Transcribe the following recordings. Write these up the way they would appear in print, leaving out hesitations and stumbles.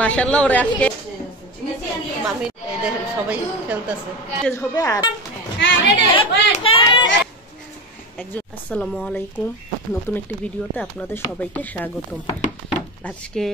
মাশাআল্লাহ ওরে আজকে মামি দেখেন সবাই খেলতেছে হবে। আর একজন আসসালামু আলাইকুম, নতুন একটি ভিডিওতে আপনাদের সবাইকে স্বাগতম। আজকে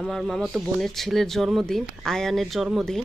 আমার মামাতো বোনের ছেলের জন্মদিন, আয়ানের জন্মদিন,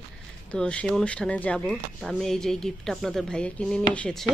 তো সে অনুষ্ঠানে যাব। তো আমি এই যে গিফটটা আপনাদের ভাইয়া কিনে নিয়ে এসেছে,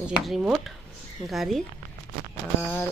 এই যে রিমোট গাড়ি আর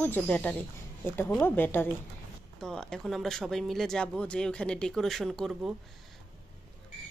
ওই যে ব্যাটারি, এটা হলো ব্যাটারি। তো এখন আমরা সবাই মিলে যাব, যে ওখানে ডেকোরেশন করব।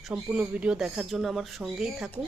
সম্পূর্ণ ভিডিও দেখার জন্য আমার সঙ্গেই থাকুন,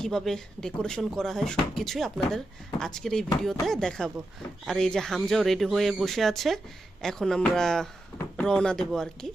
কিভাবে ডেকোরেশন করা হয় সব কিছুই আপনাদের আজকের এই ভিডিওতে দেখাবো। আর এই যে হামজাও রেডি হয়ে বসে আছে, এখন আমরা রওনা দেব আর কি।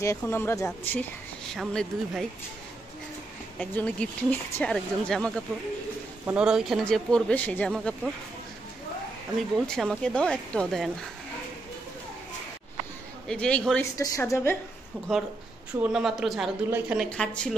যে এখন আমরা যাচ্ছি, সামনে দুই ভাই, একজনে গিফট নিয়েছে আর একজন জামা কাপড়, মানে ওরা ওইখানে যে পরবে সেই জামা কাপড়। আমি বলছি আমাকে দাও, একটাও দেয় না। এই যে এই ঘর স্টেজ সাজাবে, ঘর সুবর্ণা মাত্র ঝাড়ু দিল। এখানে খাট ছিল,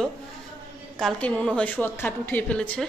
কালকে মনে হয় সোয়াক খাট উঠিয়ে ফেলেছে।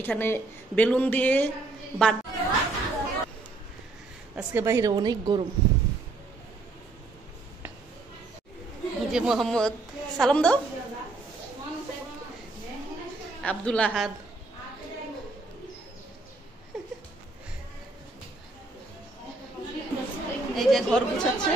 এখানে বেলুন দিয়ে আজকে বাইরে অনেক গরম। এই যে মোহাম্মদ, সালাম দাও। আব্দুল আহাদ, এই যে ঘর গুছাচ্ছে।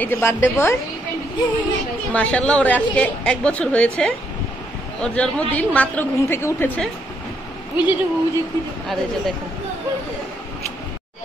এই যে বার্থডে বয়, মাশাআল্লাহ ওরে আজকে 1 বছর হয়েছে, ওর জন্মদিন, মাত্র ঘুম থেকে উঠেছে। আর এই যে দেখেন,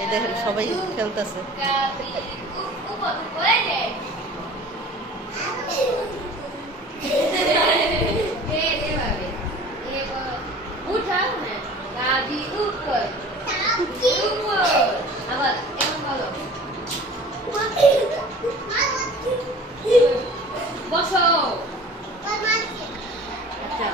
এই দেখেন সবাই খেলতেছে।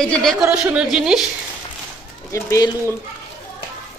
এই যে ডেকোরেশনের জিনিস, এই যে বেলুন,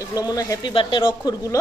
এগুলো মনে হয় হ্যাপি বার্থডে অক্ষরগুলো।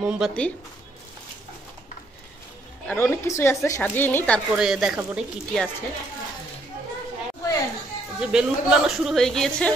মোমবাতি আর অনেক কিছুই আছে, সাজিয়ে নি, তারপরে দেখাবো না কি কি আছে। যে বেলুন ফুলানো শুরু হয়ে গিয়েছে।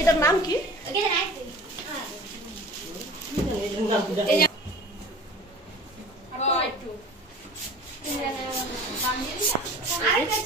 এটার নাম কি?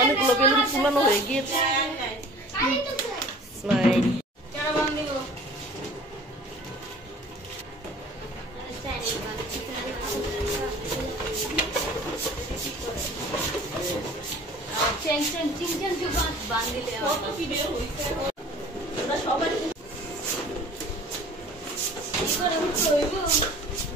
অনেকগুলো বেলুন ফুলানো হয়ে গিয়েছে। স্মাইল।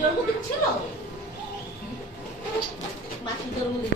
জন্মদিন ছিল, মাসির জন্মদিন।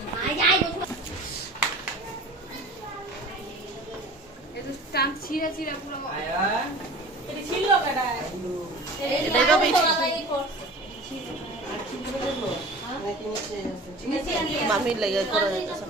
মামির লাগে করা যাইতেছে।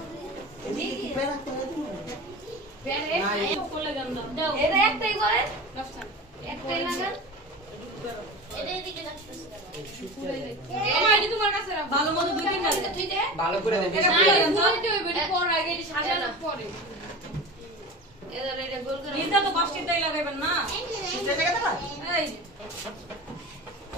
ভালো করে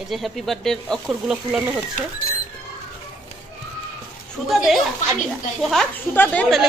এই যে হ্যাপি বার্থডে অক্ষরগুলো ফুলানো হচ্ছে। সুতা দে, সোহাগ সুতা দে, তাহলে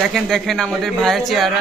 দেখেন দেখেন আমাদের ভাইয়ের চেহারা।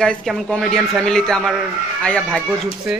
গাইস, কেমন কমেডিয়ান ফ্যামিলিতে আমার আয়া ভাগ্য জুটছে।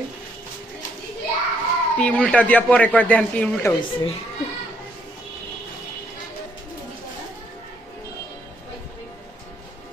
পি উল্টা দিয়া পরে কয় দেখেন পি উল্টা হইছে।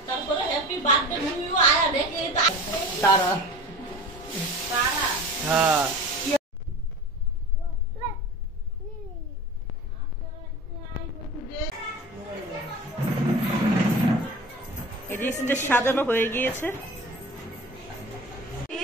তারপরে তারা হ্যাঁ স্টেজ সাজানো হয়ে গিয়েছে।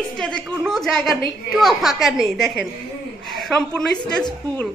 স্টেজে কোনো জায়গা নেই, একটুও ফাঁকা নেই, দেখেন সম্পূর্ণ স্টেজ ফুল।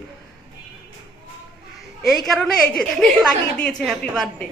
এই কারণে এই যে লাগিয়ে দিয়েছে হ্যাপি বার্থডে।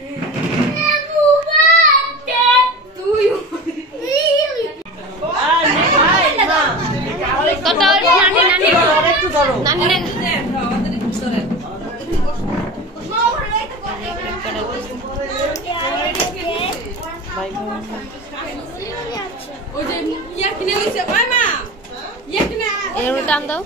টান দাও।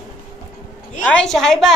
আয়শা হাইবা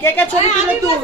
কে কে ছবি তুলে তুই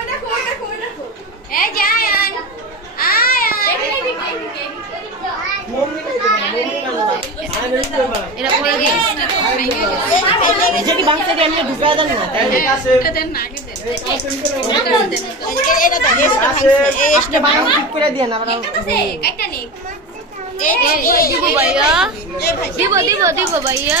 দিব ভাইয়া।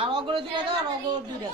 আর অগ্র দিয়ে দাও, আর অগ্র দিয়ে দাও।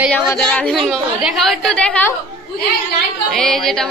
এই যে আমাদের আলমিন মামা, দেখাও একটু দেখাও। এই যেটা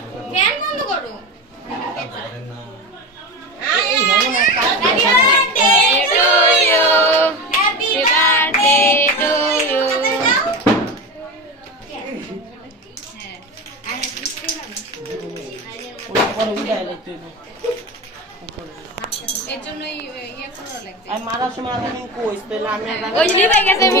মারার সময় আমি কইস তাহলে আমি ওই যে ভাই গেছে আমি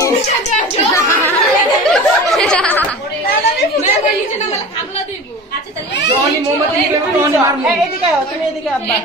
জনি মোমবাতি নিবে জনি মারমু এদিকে আও, তুমি এদিকে আব্বা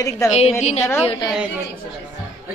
এদিক দাঁড়াও, তুমি এদিক দাঁড়াও।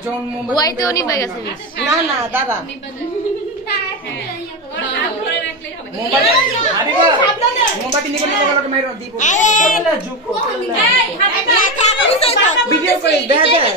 জন মোমবাতি ওই তো উনি ভাই গেছে না না দাদা মোমবাতি আরিবা মোমবাতি নিবে নিবে বলতে মাইরো দিব ভিডিও করে দেখা যায়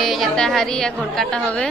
এই যে তাহারি এখন কাটা হবে,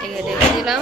ঢেকে দিলাম।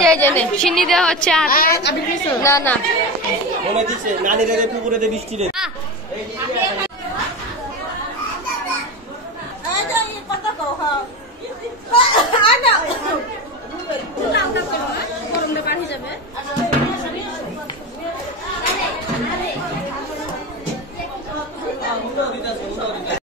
এই যে চিনি দেওয়া হচ্ছে না না পুকুরে বৃষ্টি